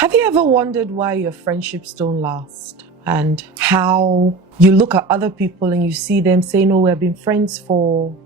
Have you ever wondered why your friendships don't last? And how you look at other people and you see them saying, oh, we've been friends for,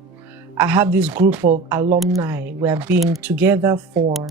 I have this group of alumni we have been together for.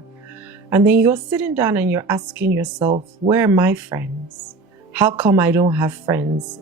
And then you're sitting down and you're asking yourself, where are my friends? How come I don't have friends?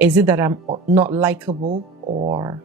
Is it that I'm not likable, or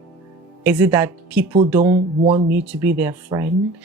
is it that people don't want me to be their friend?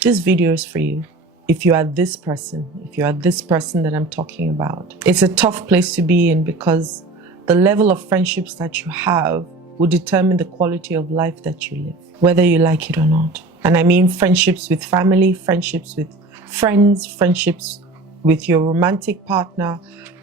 This video is for you. If you are this person, that I'm talking about. It's a tough place to be in, because the level of friendships that you have will determine the quality of life that you live, whether you like it or not. And I mean friendships with family, friendships with friends, friendships with your romantic partner,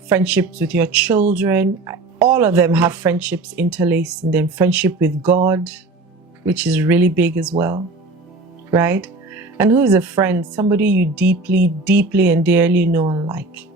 friendships with your children. All of them have friendships interlaced in them. Friendship with God, which is really big as well, right? And who is a friend? Somebody you deeply, deeply and dearly know and like.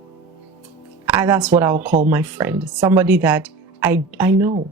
That's what I would call my friend. Somebody that I know.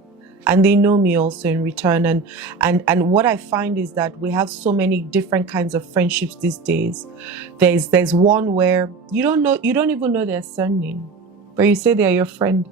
And they know me also in return. And what I find is that we have so many different kinds of friendships these days. There's one where you don't even know their surname, but you say they're your friend.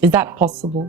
Is that possible?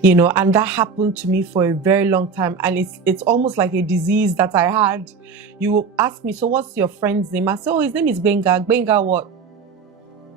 You know, and that happened to me for a very long time. And it's almost like a disease that I had. You will ask me, so what's your friend's name? I say, oh, his name is Benga. Benga what?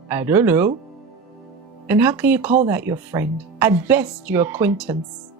I don't know. And how can you call that your friend? At best, your acquaintance.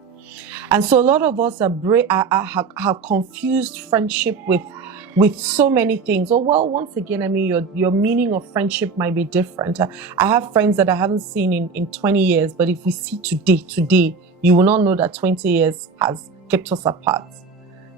And so a lot of us have confused friendship with so many things. Oh, well, once again, I mean, your meaning of friendship might be different. I have friends that I haven't seen in 20 years, but if we see today, you will not know that 20 years has kept us apart.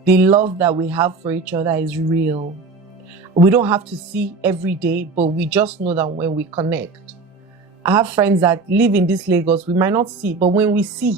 The love that we have for each other is real. We don't have to see every day, but we just know that when we connect. I have friends that live in this Lagos, we might not see, but when we see,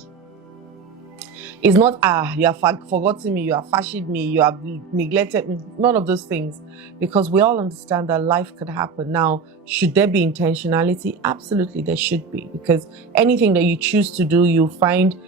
it's not, you have forgotten me, you have fashion me, you have neglected me, none of those things, because we all understand that life could happen. Now, should there be intentionality? Absolutely, there should be, because anything that you choose to do, you'll find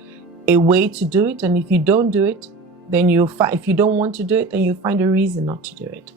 a way to do it, and if you don't do it, then if you don't want to do it, then you'll find a reason not to do it.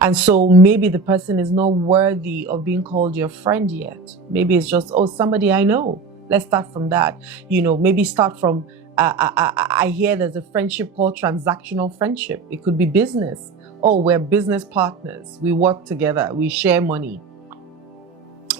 And so maybe the person is not worthy of being called your friend yet. Maybe it's just, oh, somebody I know. Let's start from that. You know, maybe start from, I hear there's a friendship called transactional friendship. It could be business. Oh, we're business partners. We work together. We share money.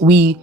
We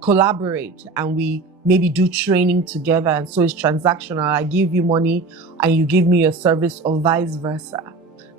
collaborate, and we maybe do training together. And so it's transactional. I give you money and you give me your service, or vice versa.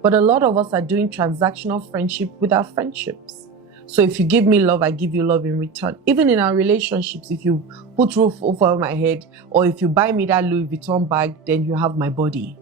But a lot of us are doing transactional friendship with our friendships. So if you give me love, I give you love in return. Even in our relationships, if you put roof over my head, or if you buy me that Louis Vuitton bag, then you have my body.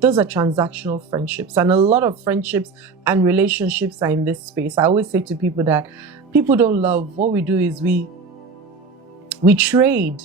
Those are transactional friendships. And a lot of friendships and relationships are in this space. I always say to people that people don't love. What we do is we trade.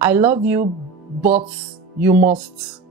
I love you, but you must.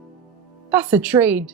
That's a trade.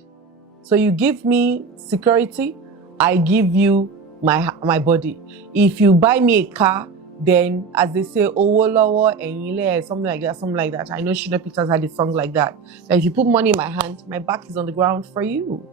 So you give me security, I give you my body. If you buy me a car, then as they say, Owolowo Enyile, something like that. I know Shina Peters had a song like that. That if you put money in my hand, my back is on the ground for you.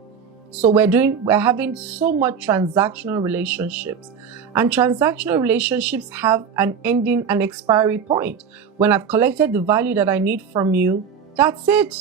So we're having so much transactional relationships. And transactional relationships have an ending, an expiry point. When I've collected the value that I need from you, that's it.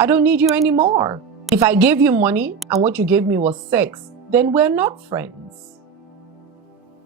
I don't need you anymore. If I gave you money and what you gave me was sex, then we're not friends.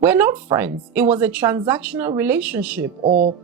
We're not friends. It was a transactional relationship or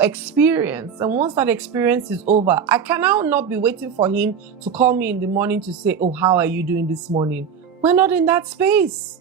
experience. And once that experience is over, I can now not be waiting for him to call me in the morning to say, oh, how are you doing this morning? We're not in that space.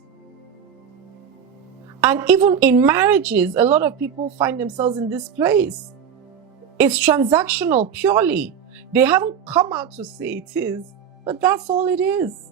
And even in marriages, a lot of people find themselves in this place. It's transactional purely. They haven't come out to say it is, but that's all it is.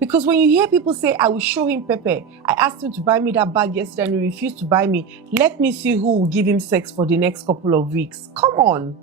Because when you hear people say, I will show him Pepe, I asked him to buy me that bag yesterday and he refused to buy me. Let me see who will give him sex for the next couple of weeks. Come on.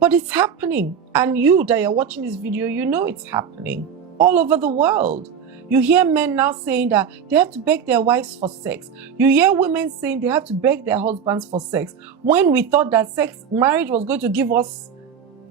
But it's happening. And you that are watching this video, you know it's happening all over the world. You hear men now saying that they have to beg their wives for sex. You hear women saying they have to beg their husbands for sex. When we thought that marriage was going to give us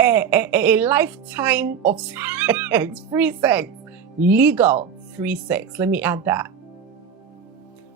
a lifetime of sex, free sex. legal free sex. Let me add that.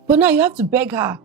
But now you have to beg her.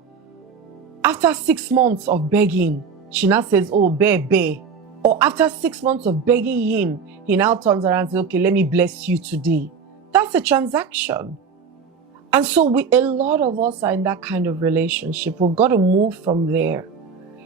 After 6 months of begging, she now says, oh, babe. Or after 6 months of begging him, he now turns around and says, okay, let me bless you today. That's a transaction. And so a lot of us are in that kind of relationship. We've got to move from there.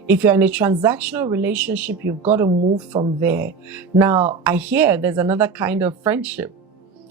If you're in a transactional relationship, you've got to move from there. Now, I hear there's another kind of friendship,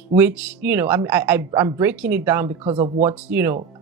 which, I'm breaking it down because of what,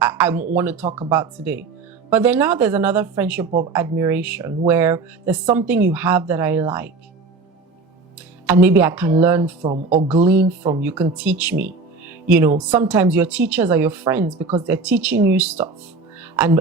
I want to talk about today. But then now there's another friendship of admiration where there's something you have that I like. And maybe I can learn from or glean from. You can teach me. Sometimes your teachers are your friends because they're teaching you stuff. And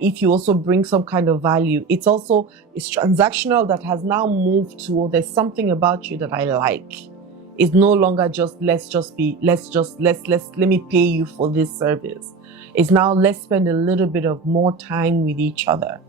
if you also bring some kind of value, it's transactional that has now moved to, oh, there's something about you that I like. It's no longer just, let me pay you for this service. It's now, let's spend a little bit of more time with each other.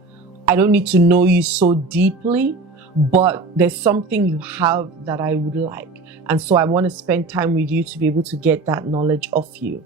I don't need to know you so deeply, but there's something you have that I would like. And so I want to spend time with you to be able to get that knowledge of you.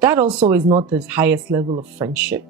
That also is not the highest level of friendship.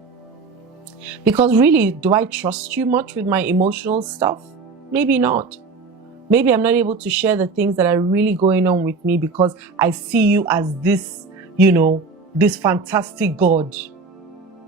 Because really, do I trust you much with my emotional stuff? Maybe not. Maybe I'm not able to share the things that are really going on with me because I see you as this, this fantastic God.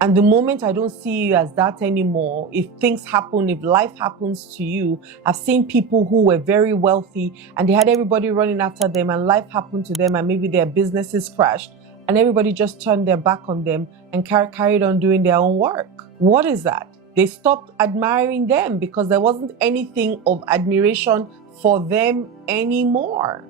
And the moment I don't see you as that anymore, if things happen, if life happens to you, I've seen people who were very wealthy and they had everybody running after them and life happened to them and maybe their businesses crashed and everybody just turned their back on them and carried on doing their own work. What is that? They stopped admiring them because there wasn't anything of admiration for them anymore.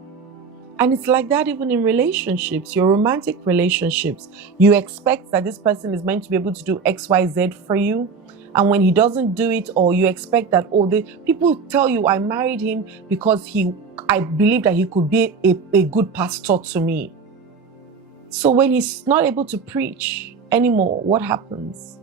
And it's like that even in relationships, your romantic relationships. You expect that this person is meant to be able to do X, Y, Z for you. And when he doesn't do it, or you expect that, people tell you, I married him because I believe that he could be a good pastor to me. So when he's not able to preach anymore, what happens?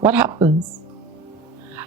What happens?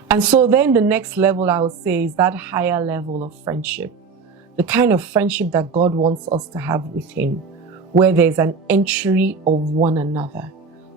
And so then the next level, I would say, is that higher level of friendship. The kind of friendship that God wants us to have with him, where there's an entry of one another,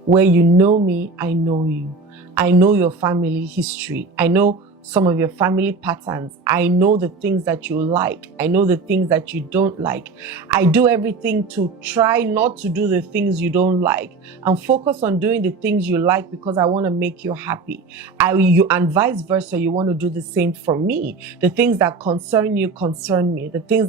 where you know me, I know you. I know your family history. I know some of your family patterns. I know the things that you like. I know the things that you don't like. I do everything to try not to do the things you don't like and focus on doing the things you like because I want to make you happy. And vice versa, you want to do the same for me. The things that concern you concern me. The things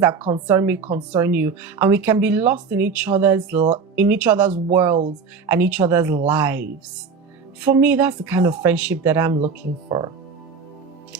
that concern me concern you. And we can be lost in each other's worlds and each other's lives. For me, that's the kind of friendship that I'm looking for.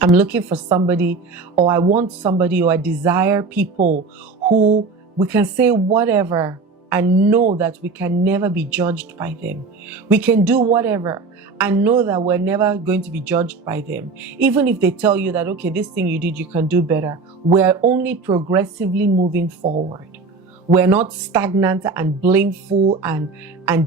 I'm looking for somebody, or I want somebody, or I desire people who we can say whatever and know that we can never be judged by them. We can do whatever and know that we're never going to be judged by them. Even if they tell you that, okay, this thing you did, you can do better. We're only progressively moving forward. We're not stagnant and blameful and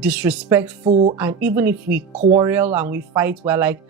disrespectful. And even if we quarrel and we fight, we're like,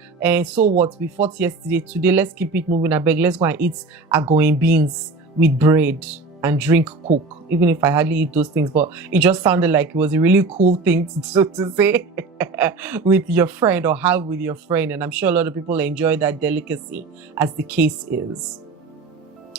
so what? We fought yesterday. Today, let's keep it moving. I beg, let's go and eat agoing beans with bread and drink Coke. Even if I hardly eat those things, but it just sounded like it was a really cool thing to say with your friend or have with your friend. And I'm sure a lot of people enjoy that delicacy, as the case is.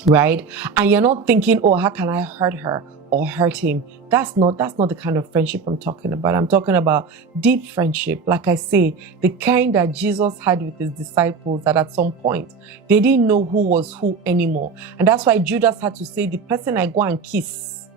Right? And you're not thinking, oh, how can I hurt her or hurt him? That's not the kind of friendship I'm talking about. I'm talking about deep friendship. Like I say, the kind that Jesus had with his disciples, that at some point they didn't know who was who anymore. And that's why Judas had to say, the person I go and kiss,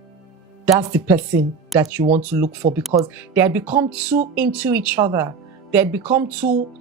that's the person that you want to look for, because they had become too into each other. They had become too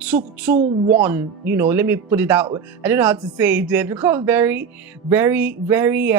one, let me put it out. I don't know how to say it. They had become very, very, very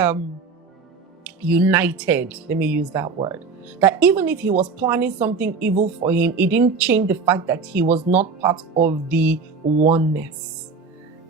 united. Let me use that word. That even if he was planning something evil for him, it didn't change the fact that he was not part of the oneness.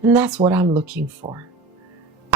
And that's what I'm looking for.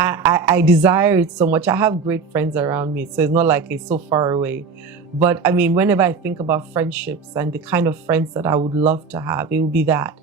I desire it so much. I have great friends around me, so it's not like it's so far away. But I mean, whenever I think about friendships and the kind of friends that I would love to have, it would be that.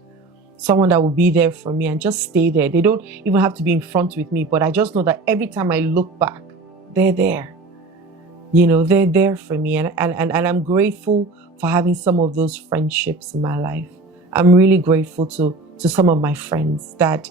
Someone that will be there for me and just stay there. They don't even have to be in front with me, but I just know that every time I look back, they're there. They're there for me. And I'm grateful for having some of those friendships in my life. I'm really grateful to some of my friends that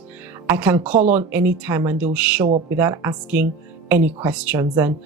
I can call on anytime and they'll show up without asking any questions. And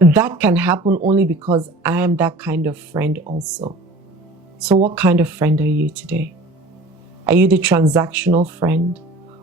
that can happen only because I am that kind of friend also. So what kind of friend are you today? Are you the transactional friend,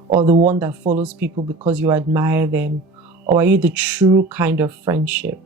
or the one that follows people because you admire them? Or are you the true kind of friendship,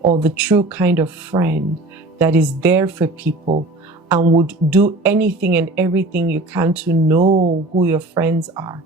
or the true kind of friend that is there for people and would do anything and everything you can to know who your friends are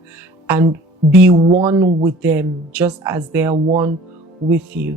and be one with them just as they are one with you?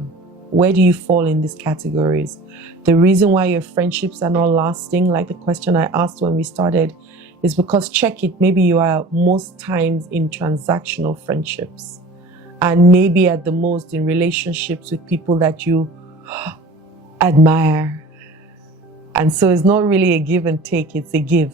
Where do you fall in these categories? The reason why your friendships are not lasting, like the question I asked when we started, is because check it, maybe you are most times in transactional friendships, and maybe at the most in relationships with people that you admire. And so it's not really a give and take, it's a give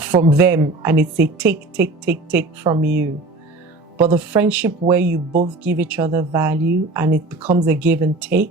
from them, and it's a take from you. But the friendship where you both give each other value and it becomes a give and take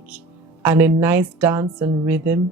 and a nice dance and rhythm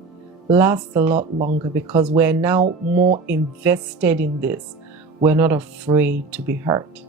lasts a lot longer, because we're now more invested in this. We're not afraid to be hurt.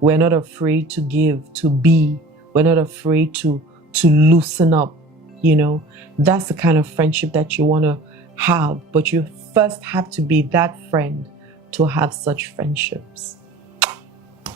We're not afraid to give, to be. We're not afraid to loosen up. That's the kind of friendship that you want to have. But you first have to be that friend to have such friendships.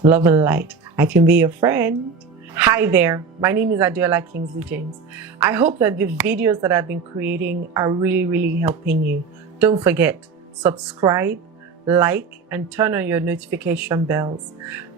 Love and light. I can be your friend. Hi there. My name is Adeola Kingsley James. I hope that the videos that I've been creating are really, really helping you. Don't forget, subscribe, like, and turn on your notification bells.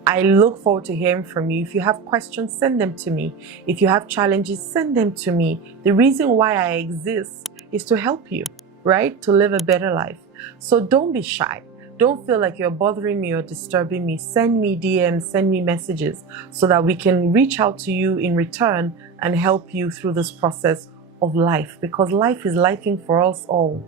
I look forward to hearing from you. If you have questions, send them to me. If you have challenges, send them to me. The reason why I exist is to help you, right? To live a better life. So don't be shy. Don't feel like you're bothering me or disturbing me. Send me DMs, send me messages so that we can reach out to you in return and help you through this process of life, because life is lifing for us all.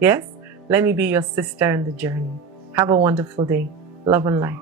Yes? Let me be your sister in the journey. Have a wonderful day. Love and light.